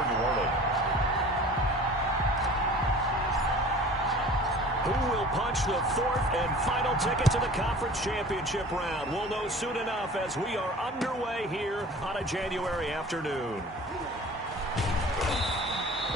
important warning. Who will punch the fourth and final ticket to the conference championship round? We'll know soon enough as we are underway here on a January afternoon.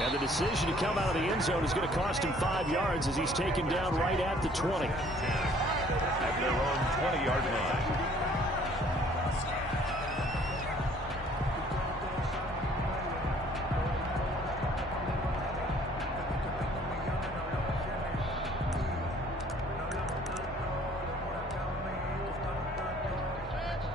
And the decision to come out of the end zone is going to cost him 5 yards as he's taken down right at the 20. At their own 20-yard line.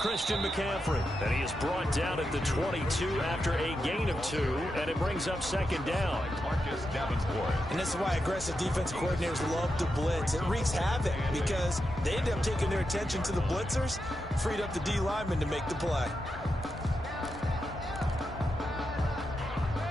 Christian McCaffrey, and he is brought down at the 22 after a gain of 2, and it brings up second down. Marcus Davenport. And this is why aggressive defense coordinators love to blitz. It wreaks havoc because they end up taking their attention to the blitzers, freed up the D lineman to make the play.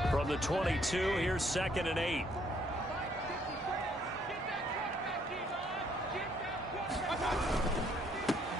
From the 22, here's 2nd and 8.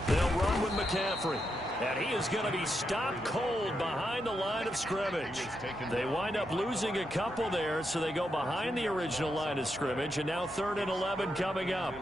They'll run with McCaffrey. And he is going to be stopped cold behind the line of scrimmage. They wind up losing a couple there, so they go behind the original line of scrimmage. And now 3rd and 11 coming up.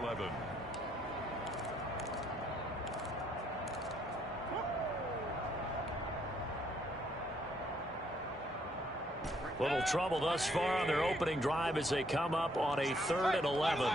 Little trouble thus far on their opening drive as they come up on a 3rd and 11.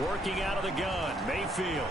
Working out of the gun, Mayfield.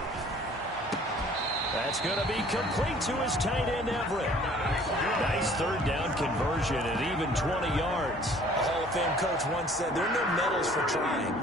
That's going to be complete to his tight end, Everett. Nice 3rd down conversion at even 20 yards. A Hall of Fame coach once said there are no medals for trying.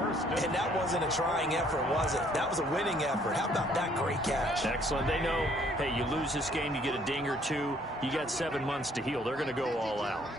And that wasn't a trying effort, was it? That was a winning effort. How about that great catch? Excellent. They know, hey, you lose this game, you get a ding or 2. You got 7 months to heal. They're going to go all out.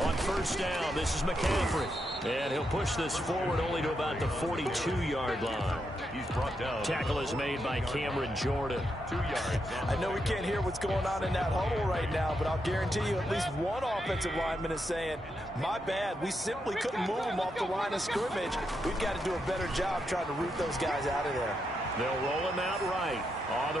On 1st down, this is McCaffrey. And he'll push this forward only to about the 42-yard line. He's brought down. Tackle is made by Cameron Jordan. 2 yards. I know we can't hear what's going on in that huddle right now, but I'll guarantee you at least one offensive lineman is saying, my bad, we simply couldn't move them off the line of scrimmage. We've got to do a better job trying to root those guys out of there. They'll roll him out right. On the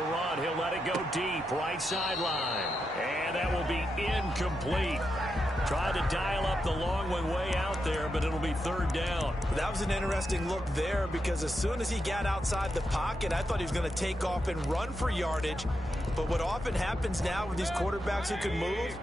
run, he'll let it go deep, right sideline. And that will be incomplete. Tried to dial up the long one way out there, but it'll be 3rd down. That was an interesting look there because as soon as he got outside the pocket, I thought he was going to take off and run for yardage. But what often happens now with these quarterbacks who can move,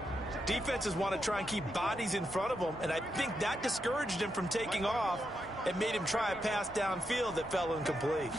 defenses want to try and keep bodies in front of them, and I think that discouraged him from taking off and made him try a pass downfield that fell incomplete.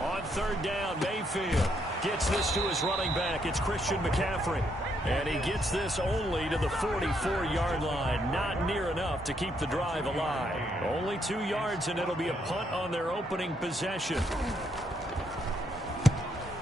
On 3rd down, Mayfield gets this to his running back. It's Christian McCaffrey. And he gets this only to the 44-yard line. Not near enough to keep the drive alive. Only 2 yards, and it'll be a punt on their opening possession.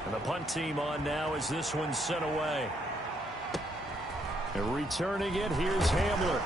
And the punt team on now as this one's sent away. And returning it, here's Hamler.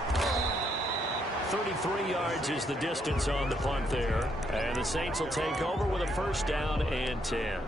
33 yards is the distance on the punt there. And the Saints will take over with a 1st down and 10.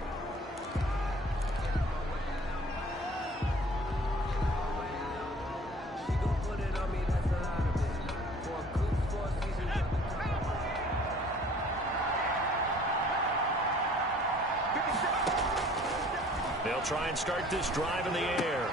They'll try and start this drive in the air.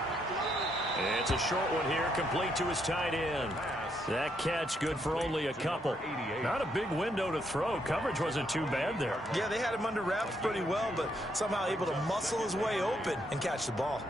It's a short one here, complete to his tight end. That catch good for only a couple. Not a big window to throw. Coverage wasn't too bad there. Yeah, they had him under wraps pretty well, but somehow able to muscle his way open and catch the ball.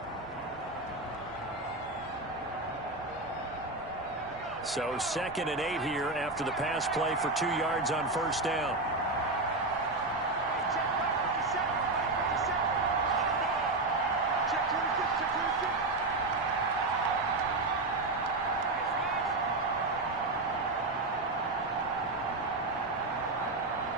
So 2nd and 8 here after the pass play for 2 yards on 1st down.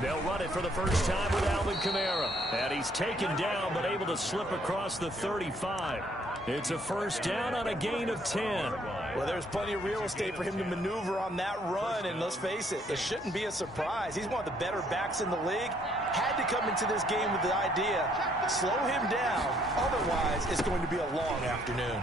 They'll run it for the first time with Alvin Kamara. And he's taken down but able to slip across the 35. It's a first down on a gain of 10. Well, there's plenty of real estate for him to maneuver on that run, and let's face it, it shouldn't be a surprise. He's one of the better backs in the league. Had to come into this game with the idea, slow him down, otherwise it's going to be a long afternoon.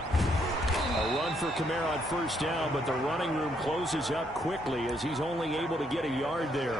A run for Kamara on first down, but the running room closes up quickly as he's only able to get a yard there.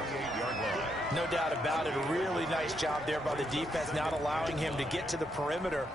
No doubt about it, a really nice job there by the defense, not allowing him to get to the perimeter.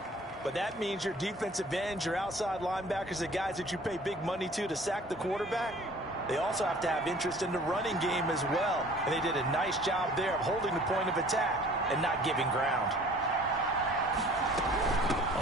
But that means your defensive ends, your outside linebackers, the guys that you pay big money to sack the quarterback, they also have to have interest in the running game as well. And they did a nice job there of holding the point of attack and not giving ground.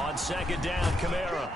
On second down, Kamara.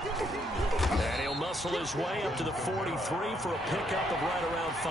And he'll muscle his way up to the 43 for a pickup of right around 5.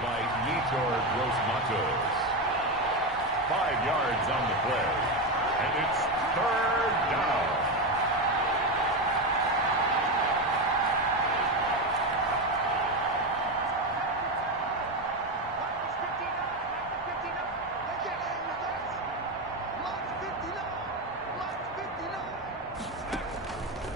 By Yetur Gross-Matos. 5 yards on the play. And it's third down.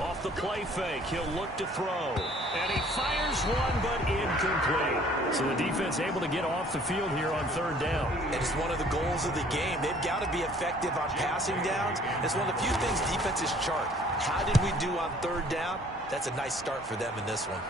Off the play fake, he'll look to throw. And he fires one, but incomplete. So the defense able to get off the field here on third down. And it's one of the goals of the game. They've got to be effective on passing downs. It's one of the few things defenses chart. How did we do on third down? That's a nice start for them in this one.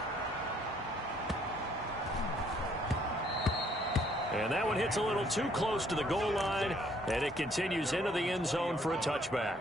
And that one hits a little too close to the goal line, and it continues into the end zone for a touchback.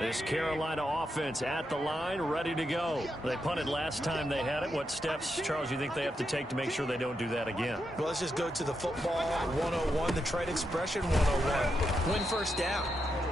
This Carolina offense at the line, ready to go. They punted last time they had it. What steps, Charles, you think they have to take to make sure they don't do that again? Well, let's just go to the football 101, the trade expression 101. Win first down.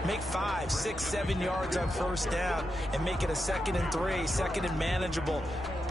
Make 5, 6, 7 yards on first down and make it a 2nd and 3, 2nd and manageable.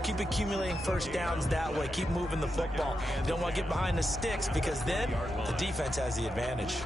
Keep accumulating first downs that way. Keep moving the football. You don't want to get behind the sticks because then the defense has the advantage.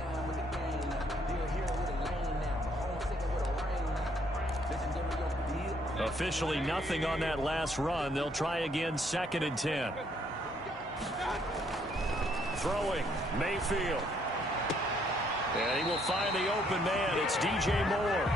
Officially nothing on that last run. They'll try again, 2nd and 10. Throwing, Mayfield. And he will find the open man. It's DJ Moore.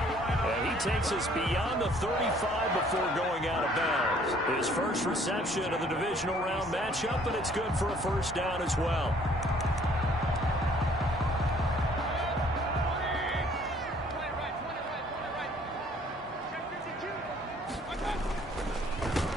And he takes us beyond the 35 before going out of bounds. His first reception of the divisional round matchup, and it's good for a first down as well.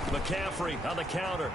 McCaffrey on the counter.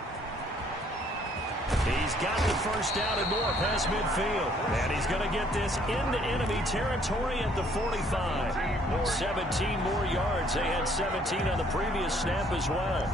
He's got the first down and more past midfield. And he's going to get this into enemy territory at the 45. 17 more yards. They had 17 on the previous snap as well.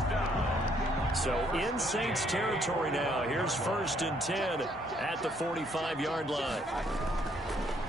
So in Saints territory now. Here's 1st and 10 at the 45-yard line.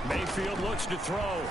Mayfield looks to throw.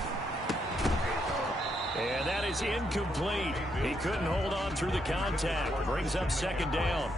And that is incomplete. He couldn't hold on through the contact. Brings up 2nd down.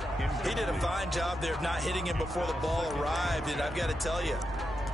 He did a fine job there of not hitting him before the ball arrived. And I've got to tell you,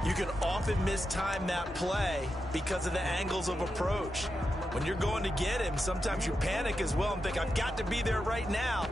you can often mistime that play because of the angles of approach. When you're going to get him, sometimes you panic as well and think, I've got to be there right now.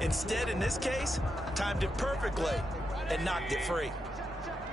Instead, in this case, timed it perfectly and knocked it free.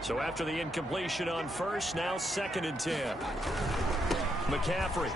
So after the incompletion on first, now 2nd and 10. McCaffrey.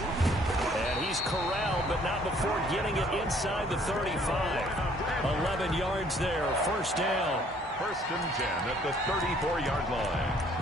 And he's corralled, but not before getting it inside the 35. 11 yards there, first down. 1st and 10 at the 34-yard line.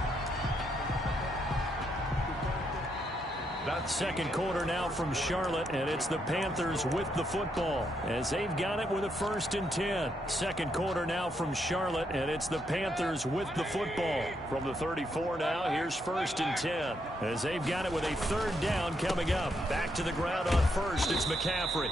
That second quarter now from Charlotte, and it's the Panthers with the football as they've got it with a 1st and 10. Second quarter now from Charlotte, and it's the Panthers with the football. From the 34 now, here's 1st and 10 as they've got it with a 3rd down coming up. Back to the ground on first, it's McCaffrey.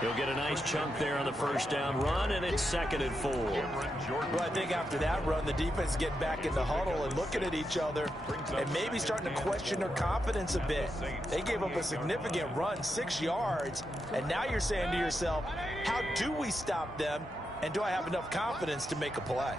He'll get a nice chunk there on the first down run, and it's 2nd and 4. Well, I think after that run, the defense get back in the huddle and looking at each other and maybe starting to question their confidence a bit. They gave up a significant run, 6 yards, and now you're saying to yourself, how do we stop them, and do I have enough confidence to make a play?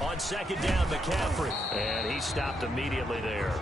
On second down, McCaffrey. And he stopped immediately there.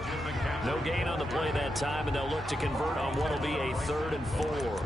No gain on the play that time, and they'll look to convert on what will be a 3rd and 4.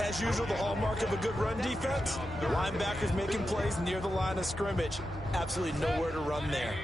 As usual, the hallmark of a good run defense, linebackers making plays near the line of scrimmage. Absolutely nowhere to run there.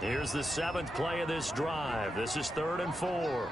Here's the 7th play of this drive. This is 3rd and 4.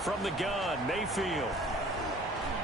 From the gun, Mayfield.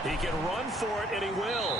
He can run for it, and he will.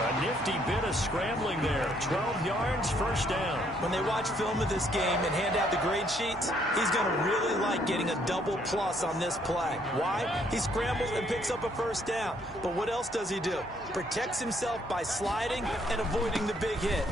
A nifty bit of scrambling there. 12 yards, first down. When they watch film of this game and hand out the grade sheets, he's going to really like getting a double plus on this play. Why? He scrambles and picks up a first down. But what else does he do? Protects himself by sliding and avoiding the big hit.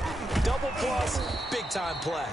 Double plus, big-time play.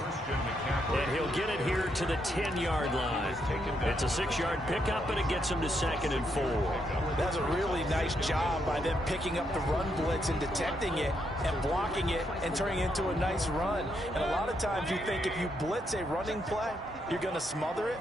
And he'll get it here to the 10-yard line. It's a 6-yard pickup, and it gets him to 2nd and 4. That's a really nice job by them picking up the run blitz and detecting it and blocking it and turning it into a nice run. And a lot of times you think if you blitz a running play, you're going to smother it.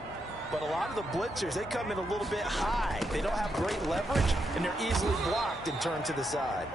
But a lot of the blitzers, they come in a little bit high. They don't have great leverage, and they're easily blocked and turned to the side.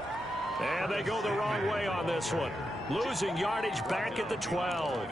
And they go the wrong way on this one. Losing yardage back at the 12.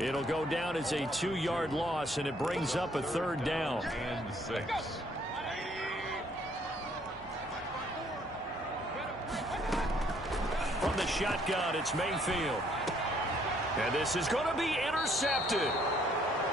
It'll go down as a 2-yard loss, and it brings up a 3rd down. And 6. From the shotgun, it's Mayfield. And this is going to be intercepted.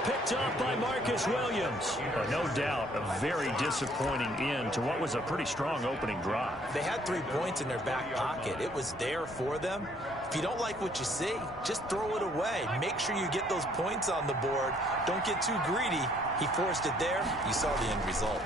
Picked up by Marcus Williams. No doubt, a very disappointing end to what was a pretty strong opening drive. They had 3 points in their back pocket. It was there for them. If you don't like what you see, just throw it away. Make sure you get those points on the board. Don't get too greedy. He forced it there. You saw the end result.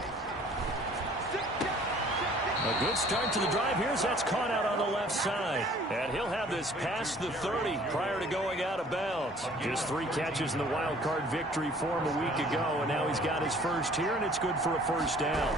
A good start to the drive. Here's that's caught out on the left side. And he'll have this past the 30 prior to going out of bounds. Just 3 catches in the wild card victory for him a week ago, and now he's got his first here, and it's good for a first down.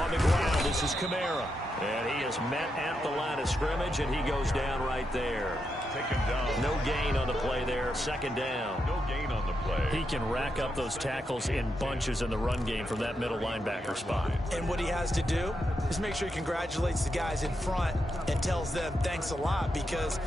On the ground, this is Kamara. And he is met at the line of scrimmage, and he goes down right there. Taken down. No gain on the play there. 2nd down. No gain on the play. He can rack up those tackles in bunches in the run game from that middle linebacker spot. And what he has to do is make sure he congratulates the guys in front and tells them thanks a lot, because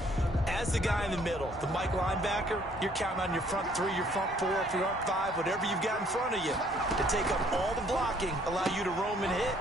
as the guy in the middle, the Mike linebacker, you're counting on your front 3, your front 4, your front 5, whatever you've got in front of you to take up all the blocking, allow you to roam and hit.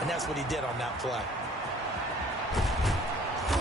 And that's what he did on that play.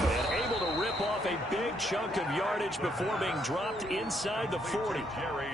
And able to rip off a big chunk of yardage before being dropped inside the 40.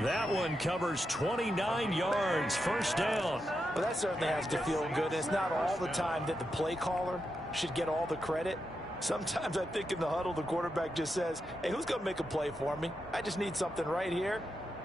That one covers 29 yards. First down. Well, that certainly has to feel good. And it's not all the time that the play caller should get all the credit. Sometimes I think in the huddle, the quarterback just says, hey, who's going to make a play for me? I just need something right here.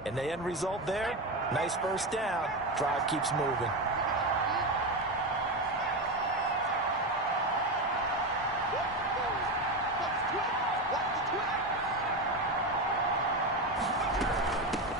And the end result there, nice first down. Drive keeps moving.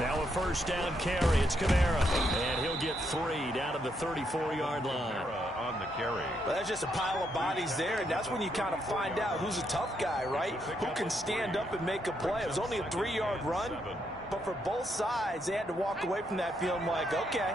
Now a first down carry. It's Kamara. And he'll get 3 down to the 34-yard line. On the carry. Well, that's just a pile of bodies there, and that's when you kind of find out who's a tough guy, right? Who can stand up and make a play. It was only a 3-yard run, but for both sides, they had to walk away from that feeling like, okay,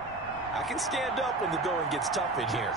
I can stand up when the going gets tough in here.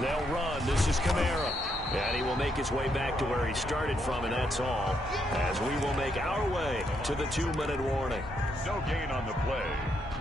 They'll run. This is Kamara. And he will make his way back to where he started from, and that's all. As we will make our way to the 2-minute warning. No gain on the play.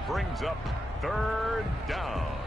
Brings up 3rd down.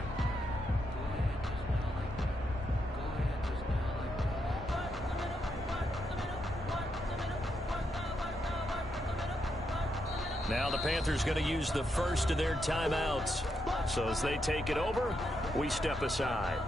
Now the Panthers going to use the first of their timeouts. So as they take it over, we step aside.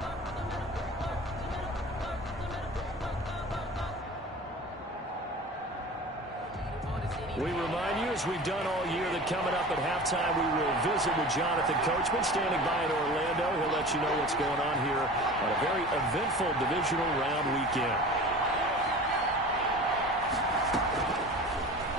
We remind you, as we've done all year, that coming up at halftime, we will visit with Jonathan Coachman, standing by in Orlando. He'll let you know what's going on here on a very eventful divisional round weekend.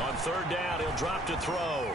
On 3rd down, he'll drop to throw.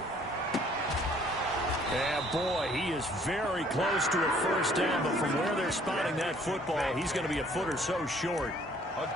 And boy, he is very close to a first down, but from where they're spotting that football, he's going to be a foot or so short.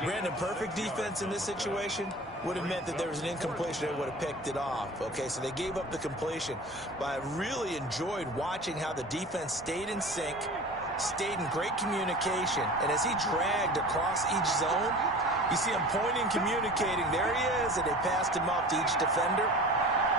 Brandon, perfect defense in this situation. would have meant that there was an incompletion that would have picked it off. Okay, so they gave up the completion. But I really enjoyed watching how the defense stayed in sync, stayed in great communication, and as he dragged across each zone, you see him pointing, communicating. There he is, and they passed him off to each defender.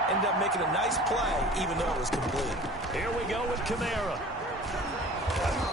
Ended up making a nice play, even though it was complete. Here we go with Kamara.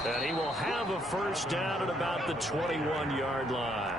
And he will have a first down at about the 21-yard line.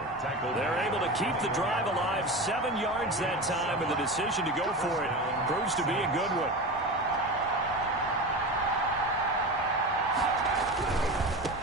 They're able to keep the drive alive, 7 yards that time, and the decision to go for it proves to be a good one.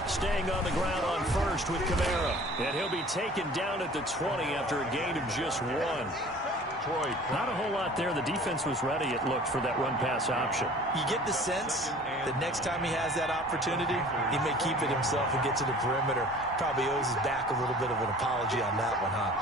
Staying on the ground on first with Kamara. And he'll be taken down at the 20 after a gain of just 1. Not a whole lot there. The defense was ready, it looked, for that run-pass option. You get the sense that next time he has that opportunity, he may keep it himself and get to the perimeter. Probably owes his back a little bit of an apology on that one, huh?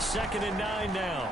Second and 9 now.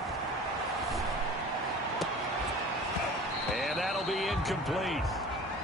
And that'll be incomplete.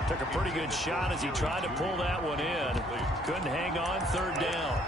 Took a pretty good shot as he tried to pull that one in. Couldn't hang on, third down.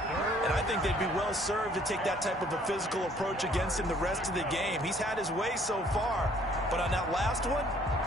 And I think they'd be well served to take that type of a physical approach against him the rest of the game. He's had his way so far, but on that last one,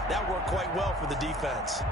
that worked quite well for the defense.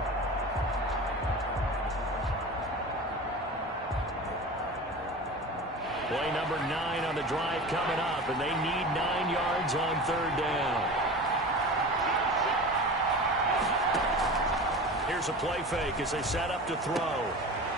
Play number 9 on the drive coming up, and they need 9 yards on third down. Here's a play fake as they set up to throw.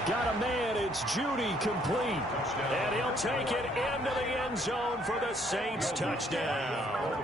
Got a man, it's Judy, complete. And he'll take it into the end zone for the Saints touchdown.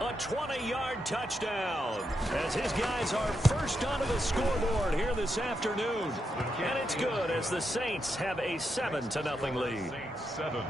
A 20-yard touchdown as his guys are first onto the scoreboard here this afternoon. And it's good as the Saints have a 7-0 lead. Saints 7,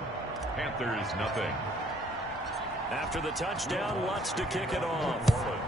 Panthers nothing. After the touchdown, Lutz to kick it off.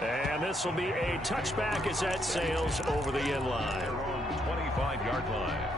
And this will be a touchback as that sails over the end line. 25-yard line.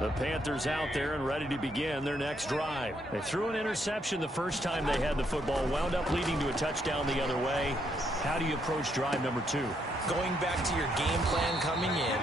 The Panthers out there and ready to begin their next drive. They threw an interception the first time they had the football, wound up leading to a touchdown the other way. How do you approach drive number 2? Going back to your game plan coming in,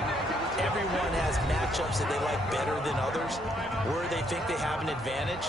everyone has matchups that they like better than others, where they think they have an advantage.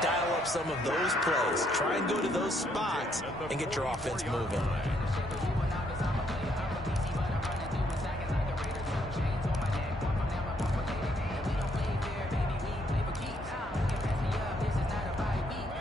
Dial up some of those plays. Try and go to those spots and get your offense moving.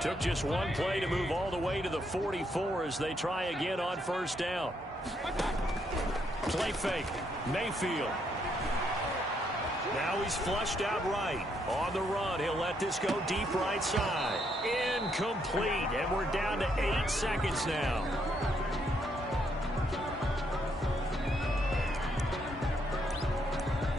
Took just one play to move all the way to the 44 as they try again on first down. Play fake. Mayfield. Now he's flushed out right. On the run, he'll let this go deep right side. Incomplete, and we're down to 8 seconds now.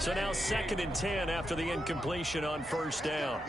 So now 2nd and 10 after the incompletion on first down.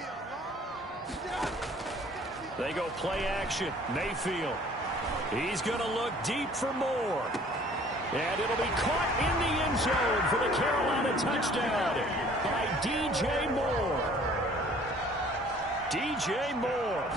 They go play action. Mayfield. He's going to look deep for more. And it'll be caught in the end zone for the Carolina touchdown by DJ Moore. DJ Moore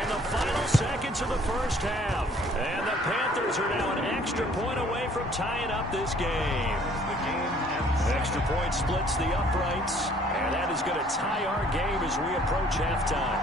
in the final seconds of the first half. And the Panthers are now an extra point away from tying up this game. Extra point splits the uprights, and that is going to tie our game as we approach halftime.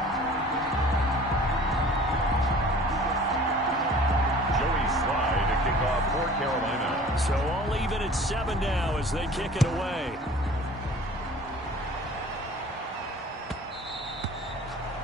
Joey Slye to kick off for Carolina. So all even at 7 now as they kick it away.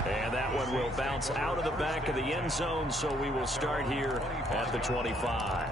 And that one will bounce out of the back of the end zone, so we will start here at the 25.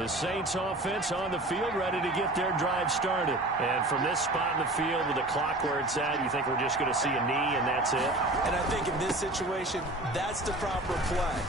The Saints offense on the field, ready to get their drive started. And from this spot in the field with the clock where it's at, you think we're just going to see a knee and that's it? And I think in this situation, that's the proper play.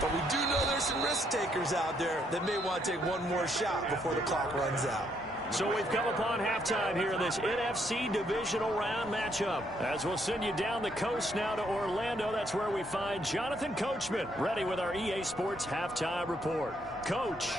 But we do know there's some risk takers out there that may want to take one more shot before the clock runs out. So we've come upon halftime here in this NFC divisional round matchup. As we'll send you down the coast now to Orlando, that's where we find Jonathan Coachman, ready with our EA Sports halftime report. Coach.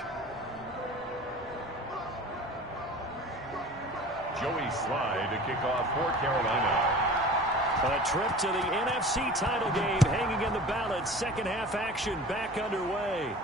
Joey Slye to kick off for Carolina. A trip to the NFC title game hanging in the balance. Second half action back underway.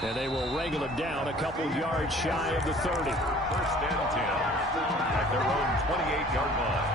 And they will wrangle it down a couple yards shy of the 30. First and 10 at their own 28-yard line.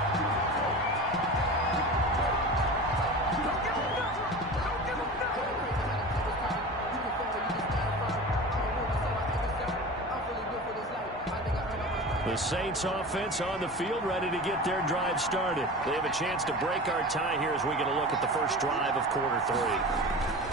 The Saints offense on the field ready to get their drive started. They have a chance to break our tie here as we get a look at the first drive of quarter 3.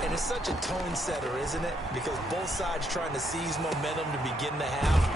And it's such a tone setter, isn't it? Because both sides trying to seize momentum to begin the half.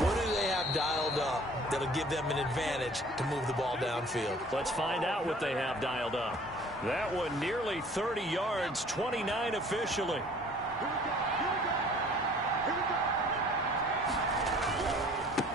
What do they have dialed up that'll give them an advantage to move the ball downfield? Let's find out what they have dialed up. That one nearly 30 yards, 29 officially.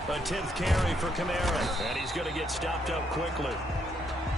A 10th carry for Kamara, and he's going to get stopped up quickly.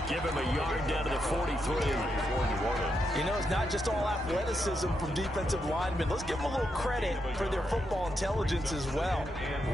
Give him a yard down to the 43. You know, it's not just all athleticism from defensive linemen. Let's give them a little credit for their football intelligence as well.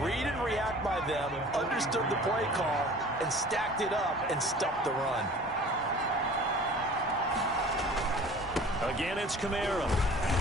Read and react by them, understood the play call, and stacked it up and stuffed the run. Again, it's Kamara.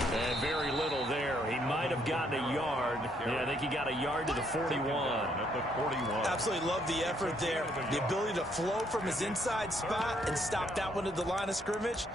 And very little there. He might have gotten a yard. Yeah, I think he got a yard to the 41. At the 41. Absolutely love the effort there. The ability to flow from his inside spot and stop that one at the line of scrimmage.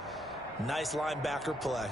Nice linebacker play.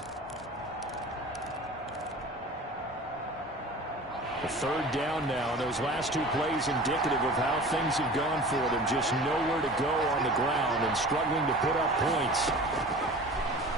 A third down now. Those last two plays indicative of how things have gone for them. Just nowhere to go on the ground and struggling to put up points.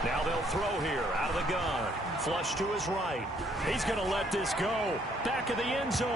Now they'll throw here out of the gun. Flush to his right. He's going to let this go. Back of the end zone.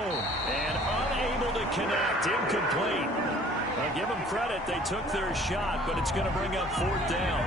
And unable to connect. Incomplete. I'll give them credit. They took their shot, but it's going to bring up fourth down.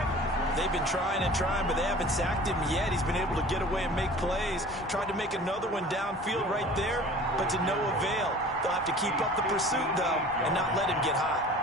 They've been trying and trying, but they haven't sacked him yet. He's been able to get away and make plays. Tried to make another one downfield right there, but to no avail. They'll have to keep up the pursuit, though, and not let him get hot.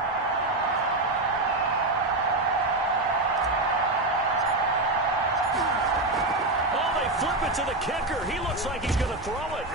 Flip it to the kicker. He looks like he's going to throw it.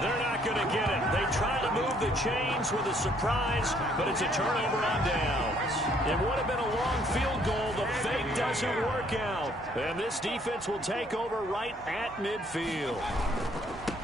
They're not going to get it. They try to move the chains with a surprise, but it's a turnover on downs. It would have been a long field goal. The fake doesn't work out. And this defense will take over right at midfield.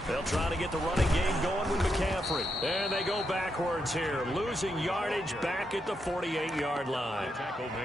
They'll try to get the running game going with McCaffrey. And they go backwards here, losing yardage back at the 48-yard line.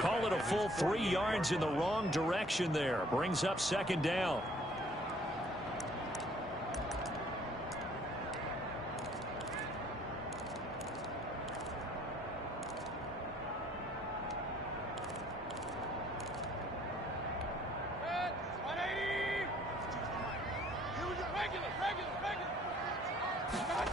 Call it a full 3 yards in the wrong direction there. Brings up second down.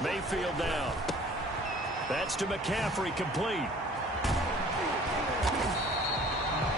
Mayfield down. That's to McCaffrey, complete.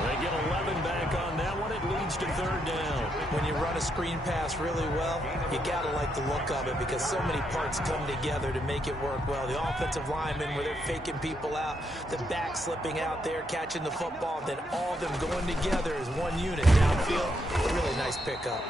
They get 11 back on that one. It leads to third down. When you run a screen pass really well, you got to like the look of it because so many parts come together to make it work well. The offensive linemen, where they're faking people out, the back slipping out there, catching the football, then all of them going together as one unit downfield. A really nice pickup.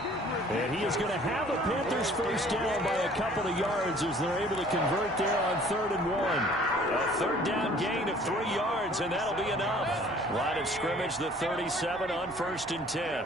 And he is going to have a Panthers first down by a couple of yards as they're able to convert there on 3rd and 1. A third down gain of 3 yards, and that'll be enough. Line of scrimmage, the 37 on 1st and 10.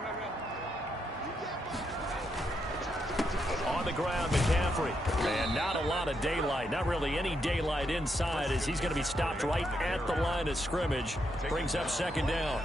On on the ground, McCaffrey. And not a lot of daylight, not really any daylight inside, as he's going to be stopped right at the line of scrimmage. Brings up second down.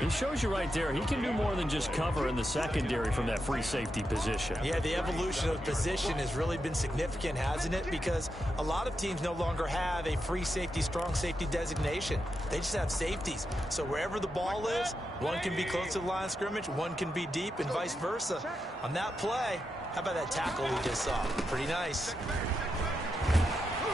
He shows you right there, he can do more than just cover in the secondary from that free safety position. Yeah, the evolution of position has really been significant, hasn't it? Because a lot of teams no longer have a free safety, strong safety designation. They just have safeties. So wherever the ball is, one can be close to the line of scrimmage, one can be deep, and vice versa. On that play, how about that tackle we just saw? Pretty nice.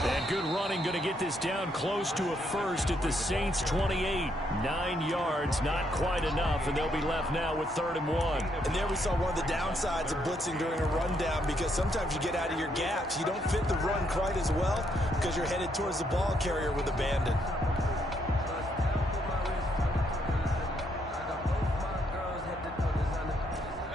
And good running, going to get this down close to a first at the Saints 28. 9 yards, not quite enough, and they'll be left now with 3rd and 1. And there we saw one of the downsides of blitzing during a rundown, because sometimes you get out of your gaps. You don't fit the run quite as well because you're headed towards the ball carrier with abandon.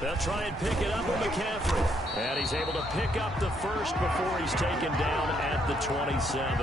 They'll try and pick it up with McCaffrey. And he's able to pick up the first before he's taken down at the 27.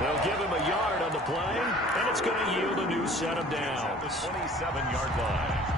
They'll give him a yard on the play, and it's going to yield a new set of downs. The 27-yard line.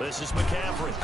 This is McCaffrey.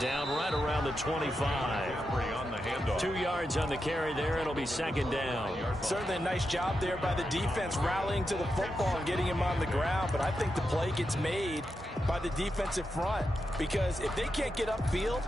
Down right around the 25. 2 yards on the carry there. It'll be second down. Certainly a nice job there by the defense rallying to the football and getting him on the ground. But I think the play gets made by the defensive front, because if they can't get upfield,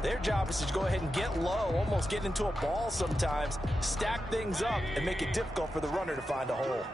their job is to go ahead and get low, almost get into a ball sometimes, stack things up, and make it difficult for the runner to find a hole.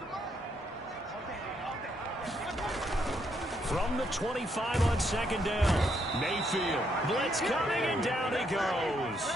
From the 25 on second down, Mayfield. Blitz coming, and down he goes.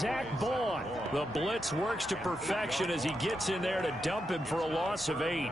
Zach Bourne. The blitz works to perfection as he gets in there to dump him for a loss of 8.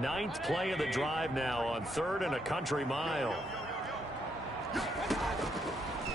Ninth play of the drive now on 3rd and a country mile.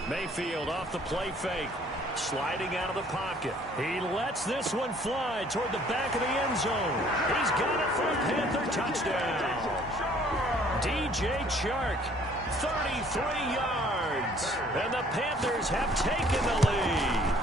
Mayfield off the play fake, sliding out of the pocket. He lets this one fly toward the back of the end zone. He's got it for a Panther touchdown. DJ Chark, 33 yards. And the Panthers have taken the lead.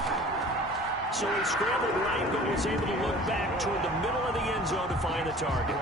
So he scrambled right, but was able to look back toward the middle of the end zone to find the target.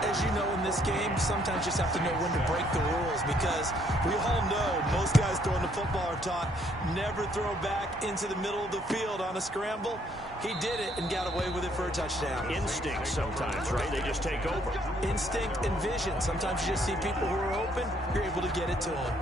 As you know, in this game, sometimes you just have to know when to break the rules, because we all know most guys throwing the football are taught never throw back into the middle of the field on a scramble. He did it and got away with it for a touchdown. Instinct sometimes, right? They just take over. Instinct and vision. Sometimes you just see people who are open, you're able to get it to them.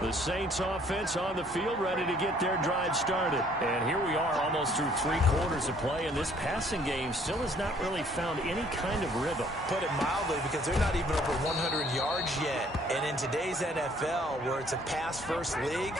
The Saints offense on the field, ready to get their drive started. And here we are almost through 3 quarters of play, and this passing game still has not really found any kind of rhythm. Put it mildly, because they're not even over 100 yards yet. And in today's NFL, where it's a pass-first league,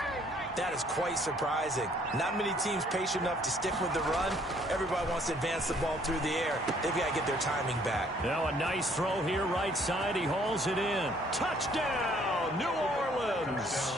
that is quite surprising. Not many teams patient enough to stick with the run. Everybody wants to advance the ball through the air. They've got to get their timing back. Now a nice throw here, right side. He hauls it in. Touchdown, New Orleans.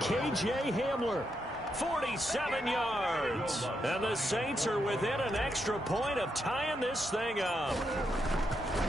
KJ Hamler, 47 yards. And the Saints are within an extra point of tying this thing up.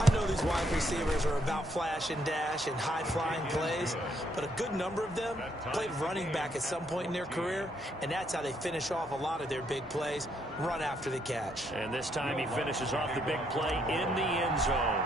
I know these wide receivers are about flash and dash and high-flying plays, but a good number of them played running back at some point in their career, and that's how they finish off a lot of their big plays, run after the catch. And this time he finishes off the big play in the end zone.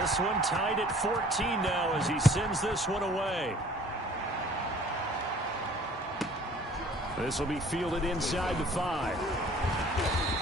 This one tied at 14 now as he sends this one away. This will be fielded inside the 5.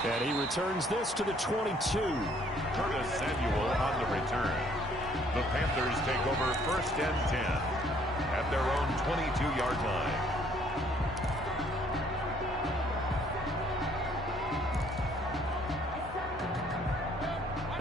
And he returns this to the 22. Curtis Samuel on the return. The Panthers take over 1st and 10 at their own 22-yard line.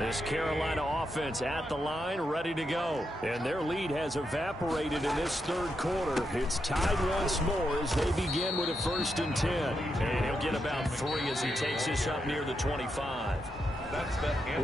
This Carolina offense at the line, ready to go. And their lead has evaporated in this third quarter. It's tied once more as they begin with a 1st and 10. And he'll get about 3 as he takes this up near the 25.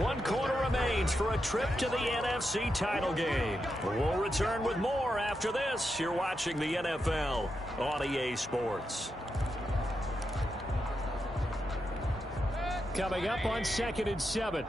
One quarter remains for a trip to the NFC title game. We'll return with more after this. You're watching the NFL on EA Sports. Coming up on 2nd and 7.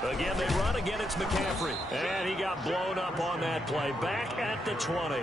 Again, they run. Again, it's McCaffrey. And he got blown up on that play. Back at the 20.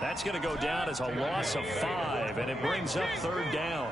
That's going to go down as a loss of 5, and it brings up 3rd down.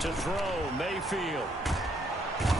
To throw, Mayfield.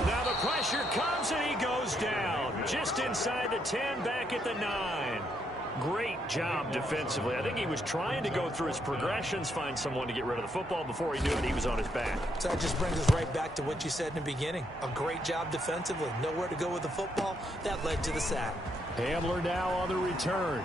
Now the pressure comes, and he goes down. Just inside the 10, back at the 9. Great job defensively. I think he was trying to go through his progressions, find someone to get rid of the football. Before he knew it, he was on his back. So that just brings us right back to what you said in the beginning. A great job defensively. Nowhere to go with the football. That led to the sack. Hamler now on the return.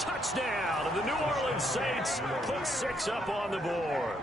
Touchdown, and the New Orleans Saints put 6 up on the board.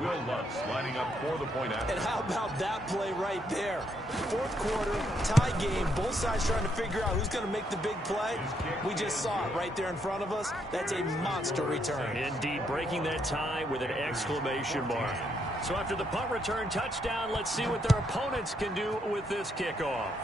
Will Lutz lining up for the point after. And how about that play right there? 4th quarter, tie game, both sides trying to figure out who's going to make the big play. We just saw it right there in front of us. That's a monster return. Indeed, breaking that tie with an exclamation mark. So after the punt return touchdown, let's see what their opponents can do with this kickoff.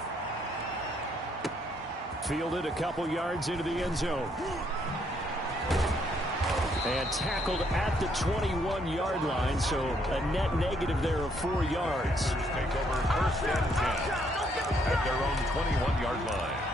Fielded a couple yards into the end zone. And tackled at the 21-yard line, so a net negative there of 4 yards. Take over 1st and 10 at their own 21-yard line.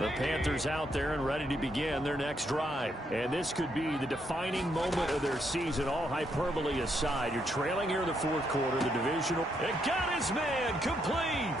The Panthers out there and ready to begin their next drive. And this could be the defining moment of their season, all hyperbole aside. You're trailing here in the 4th quarter, the divisional. And got his man complete.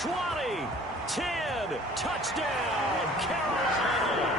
20, 10, touchdown, Carolina.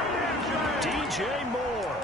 DJ Moore,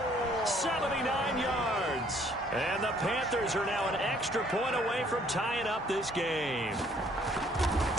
79 yards. And the Panthers are now an extra point away from tying up this game.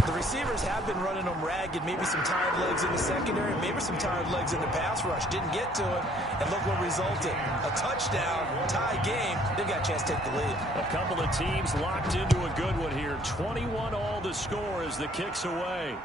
The receivers have been running them ragged. Maybe some tired legs in the secondary, maybe some tired legs in the pass rush. Didn't get to him, and look what resulted. A touchdown, tie game. They've got a chance to take the lead. A couple of teams locked into a good one here. 21 all the score as the kick's away.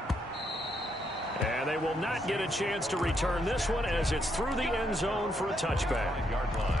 And they will not get a chance to return this one as it's through the end zone for a touchback. Yard line.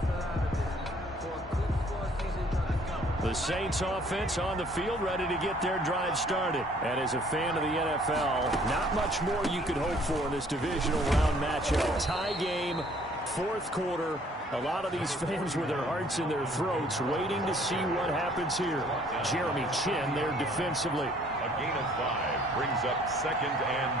The Saints offense on the field, ready to get their drive started. And as a fan of the NFL, not much more you could hope for in this divisional round matchup. Tie game, 4th quarter. A lot of these fans with their hearts in their throats waiting to see what happens here. Jeremy Chinn there defensively. A gain of 5 brings up 2nd and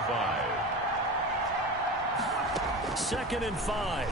5. 2nd and 5.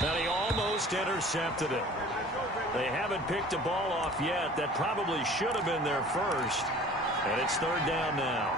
And he almost intercepted it. They haven't picked a ball off yet. That probably should have been their first. And it's 3rd down now.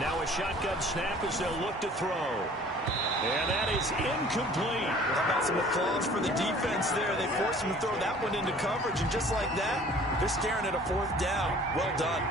Now a shotgun snap as they'll look to throw. And that is incomplete. How about some applause for the defense there? They forced him to throw that one into coverage, and just like that, they're staring at a 4th down. Well done.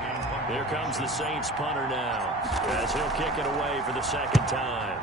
Here comes the Saints punter now as he'll kick it away for the 2nd time.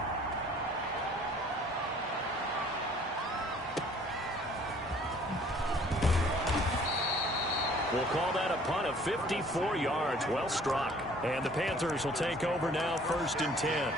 We'll call that a punt of 54 yards. Well struck. And the Panthers will take over now, 1st and 10.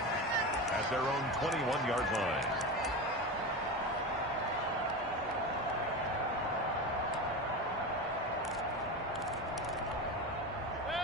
At their own 21-yard line.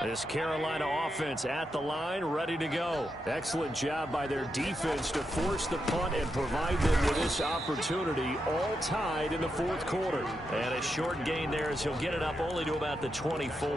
This Carolina offense at the line, ready to go. Excellent job by their defense to force the punt and provide them with this opportunity, all tied in the fourth quarter. And a short gain there as he'll get it up only to about the 24.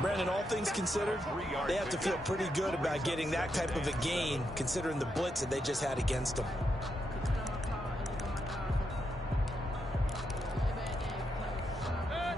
Brandon, all things considered, they have to feel pretty good about getting that type of a gain, considering the blitz that they just had against them.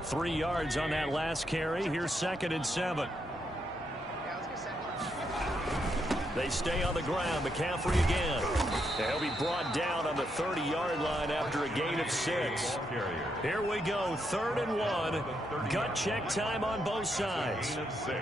Three yards on that last carry. Here's 2nd and 7. They stay on the ground. McCaffrey again. He'll be brought down on the 30-yard line after a gain of 6. Here we go. 3rd and 1. Gut check time on both sides. Gain of 6.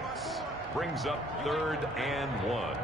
Brings up 3rd and 1.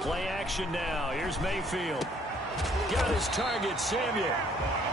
Play action now. Here's Mayfield. Got his target, Samuel.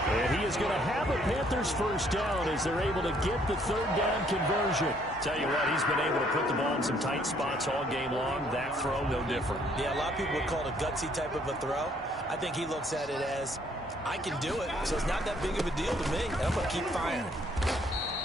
And he is going to have a Panthers first down as they're able to get the 3rd down conversion. Tell you what, he's been able to put the ball in some tight spots all game long. That throw, no different. Yeah, a lot of people would call it a gutsy type of a throw. I think he looks at it as, I can do it, so it's not that big of a deal to me. I'm going to keep firing.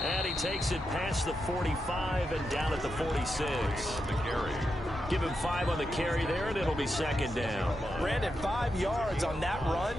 And he takes it past the 45 and down at the 46. Give him 5 on the carry there, and it'll be 2nd down. Brandon, 5 yards on that run.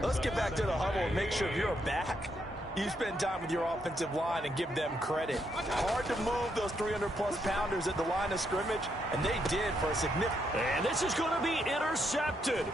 Let's get back to the huddle and make sure if you're a back, you spend time with your offensive line and give them credit. Hard to move those 300-plus pounders at the line of scrimmage, and they did for a significant... And this is going to be intercepted.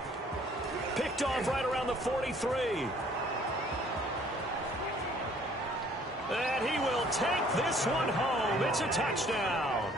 Picked off right around the 43. And he will take this one home. It's a touchdown.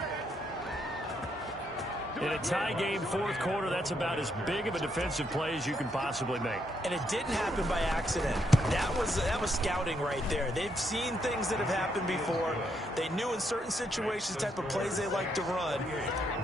In a tie game, fourth quarter, that's about as big of a defensive play as you can possibly make. And it didn't happen by accident. That was scouting right there. They've seen things that have happened before. They knew in certain situations type of plays they like to run,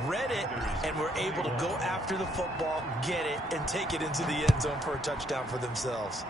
read it, and were able to go after the football, get it, and take it into the end zone for a touchdown for themselves.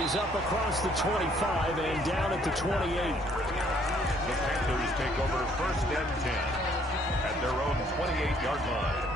He's up across the 25 and down at the 28. The Panthers take over 1st and 10 at their own 28-yard line.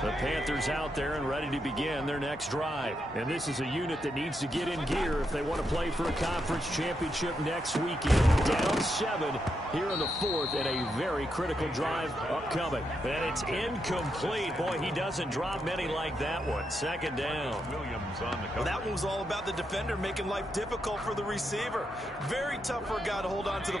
The Panthers out there and ready to begin their next drive. And this is a unit that needs to get in gear if they want to play for a conference championship next weekend. Down 7 here in the 4th and a very critical drive upcoming. And it's incomplete. Boy, he doesn't drop many like that one. 2nd down. Williams on the well, that one was all about the defender making life difficult for the receiver. Very tough for a guy to hold on to the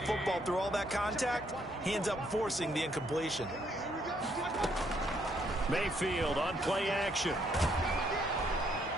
football through all that contact. He ends up forcing the incompletion. Mayfield on play action.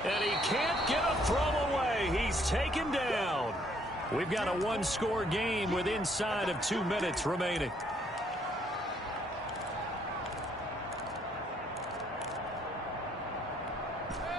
And he can't get a throw away. He's taken down. We've got a one-score game with inside of 2 minutes remaining.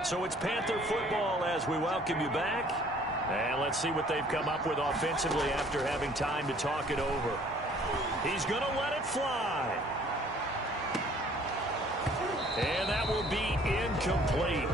So it's Panther football as we welcome you back. And let's see what they've come up with offensively after having time to talk it over. He's going to let it fly. And that will be incomplete.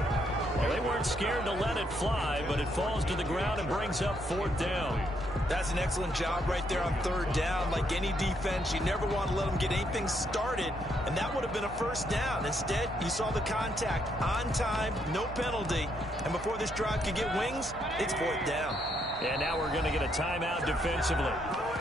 Well, they weren't scared to let it fly, but it falls to the ground and brings up 4th down. That's an excellent job right there on 3rd down. Like any defense, you never want to let them get anything started, and that would have been a 1st down. Instead, you saw the contact on time, no penalty, and before this drive could get wings, it's 4th down. And now we're going to get a timeout defensively.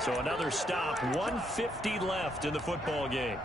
So another stop, 1:50 left in the football game.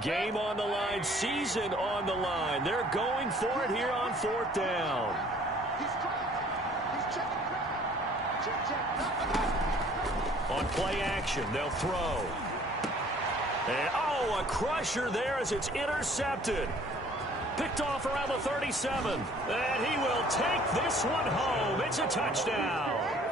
Game on the line, season on the line. They're going for it here on 4th down. On play action, they'll throw. And, oh, a crusher there as it's intercepted. Picked off around the 37. And he will take this one home. It's a touchdown.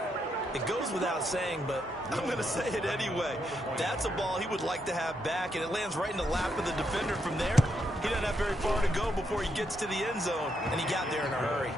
It goes without saying, but I'm going to say it anyway. That's a ball he would like to have back, and it lands right in the lap of the defender from there. He doesn't have very far to go before he gets to the end zone, and he got there in a hurry.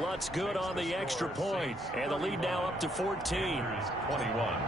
Lutz good on the extra point, and the lead now up to 14. 21.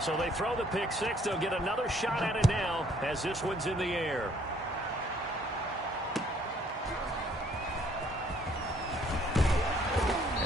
So they throw the pick 6. They'll get another shot at it now as this one's in the air.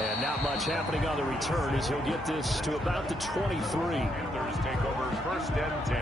And not much happening on the return as he'll get this to about the 23. Panthers take over 1st and 10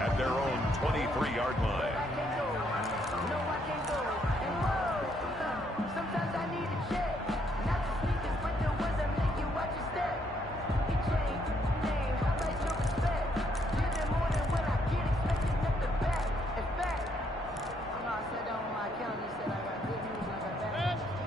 at their own 23-yard line.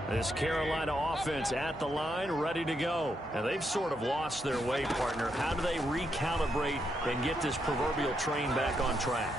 This Carolina offense at the line, ready to go. And they've sort of lost their way, partner. How do they recalibrate and get this proverbial train back on track?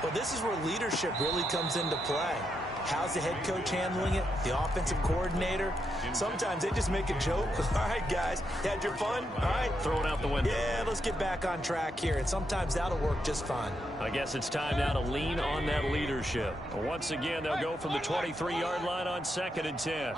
Well, this is where leadership really comes into play. How's the head coach handling it? The offensive coordinator? Sometimes they just make a joke. All right, guys, had your fun? All right. Throw it out the window. Yeah, let's get back on track here. And sometimes that'll work just fine. I guess it's time now to lean on that leadership. Once again, they'll go from the 23-yard line on 2nd and 10.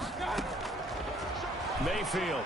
Mayfield.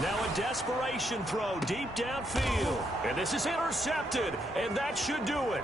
Now a desperation throw deep downfield. And this is intercepted, and that should do it.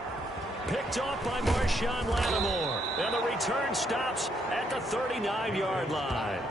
Picked off by Marshawn Lattimore. And the return stops at the 39-yard line.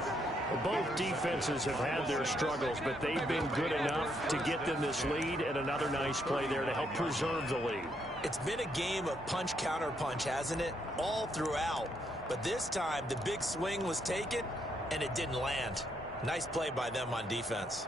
Well, both defenses have had their struggles, but they've been good enough to get them this lead, and another nice play there to help preserve the lead. It's been a game of punch-counter-punch, hasn't it? All throughout. But this time, the big swing was taken, and it didn't land. Nice play by them on defense.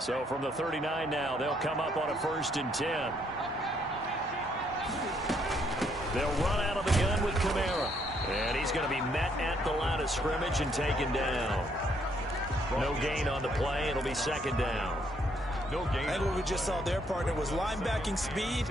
So from the 39 now, they'll come up on a 1st and 10. They'll run out of the gun with Kamara. And he's going to be met at the line of scrimmage and taken down. No gain on the play. It'll be 2nd down. No gain. And what we just saw their partner was linebacking speed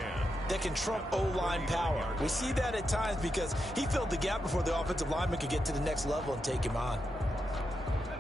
that can trump O-line power. We see that at times because he filled the gap before the offensive lineman could get to the next level and take him on.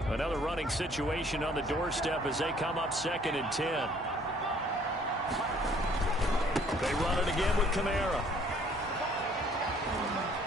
Another running situation on the doorstep as they come up 2nd and 10. They run it again with Kamara.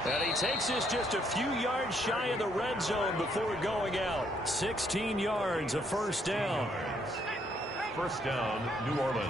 And he takes this just a few yards shy of the red zone before going out. 16 yards, a 1st down. 1st down, New Orleans.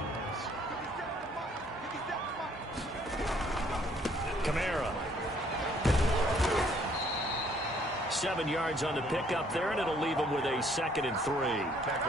Kamara. 7 yards on the pickup there, and it'll leave him with a 2nd and 3.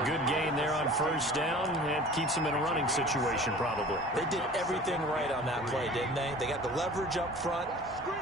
Good gain there on 1st down, and keeps him in a running situation probably. They did everything right on that play, didn't they? They got the leverage up front,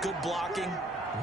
good blocking,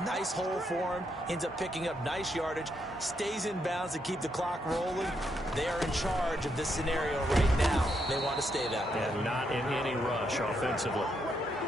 nice hole for him, ends up picking up nice yardage, stays in bounds to keep the clock rolling. They are in charge of this scenario right now. They want to stay that way. And not in any rush offensively.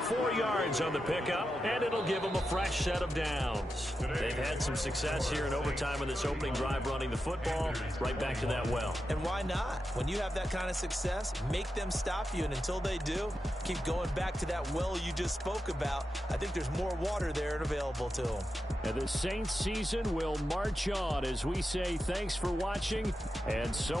4 yards on the pickup, and it'll give them a fresh set of downs. They've had some success here in overtime in this opening drive running the football. Right back to that well. And why not? When you have that kind of success, make them stop you, and until they do, keep going back to that well you just spoke about. I think there's more water there and available to them. And the Saints season will march on as we say thanks for watching and so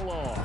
long.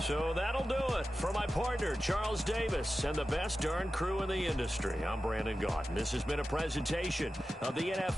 So that'll do it for my partner, Charles Davis, and the best darn crew in the industry. I'm Brandon Gaudin. This has been a presentation of the NFL.